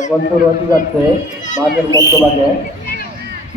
এখন শুরু হতে যাচ্ছে মাঠের মধ্যভাগে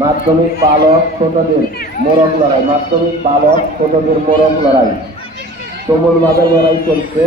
মাধ্যমিক বালক ছোটদের মোরগ লড়াই। মাধ্যমিক বালক ছোটদের মোরগ লড়াই তুমুলভাবে লড়াই চলছে।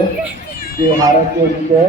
যে হারে কে জিতে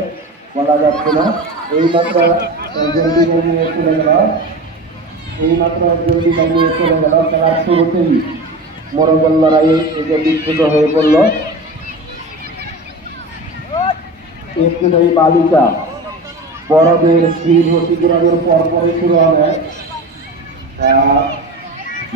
বলা যাচ্ছে না। এই মাত্র একজন বিজয় নিয়ে চলে গেল। খেলার শুরুতেই মোরগের লড়াই থেকে বিস্তৃত হয়ে পড়ল। একটুটাই বালিকা বড়দের স্থির হসিগুড়াদের পরপরে শুরু হবে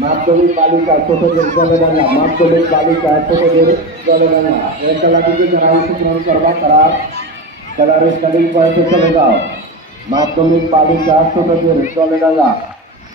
মাধ্যমিক বালিকা ছোটদের জলডাঙ্গা। মাধ্যমিক বালিকা ছোটদের জলডাঙ্গা। এই খেলাটিতে যারা অংশগ্রহণ করবা তারা খেলার স্টার্টিং পয়েন্টে চলে যাও। মাধ্যমিক বালিকা ছোটদের জলডাঙ্গা।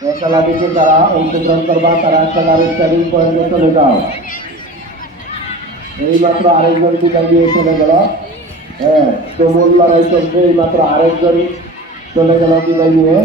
এই খেলাটিতে যারা অংশগ্রহণ করবা তারা খেলার স্টার্টিং পয়েন্টে চলে যাও। এই মাত্র আরেকজন বিদায় দিয়ে চলে গেল। হ্যাঁ, তুমুল লড়াই চলছে। এই মাত্র আরেকজন চলে গেল বিদায় নিয়ে।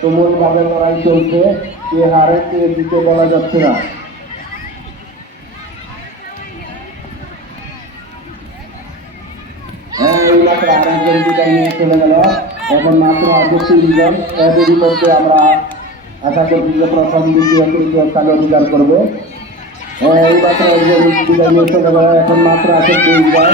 তুমুল ভাবে লড়াই চলছে। কে হারে কে জিতে বলা যাচ্ছে না। হ্যাঁ, এই মাত্র আরেকজন বিদায় নিয়ে চলে গেল। এখন মাত্র আছে 3 জন। এদেরই মধ্যে আমরা আশা করছি যে প্রথম দ্বিতীয় তৃতীয় স্থান অধিকার করবে। এই মাত্র একজন বিদায় নিয়ে চলে গেল। এখন মাত্র আছে 2 জন।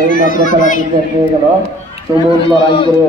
এই মাত্র খেলাটি শেষ হয়ে গেল। তুমুল লড়াই করে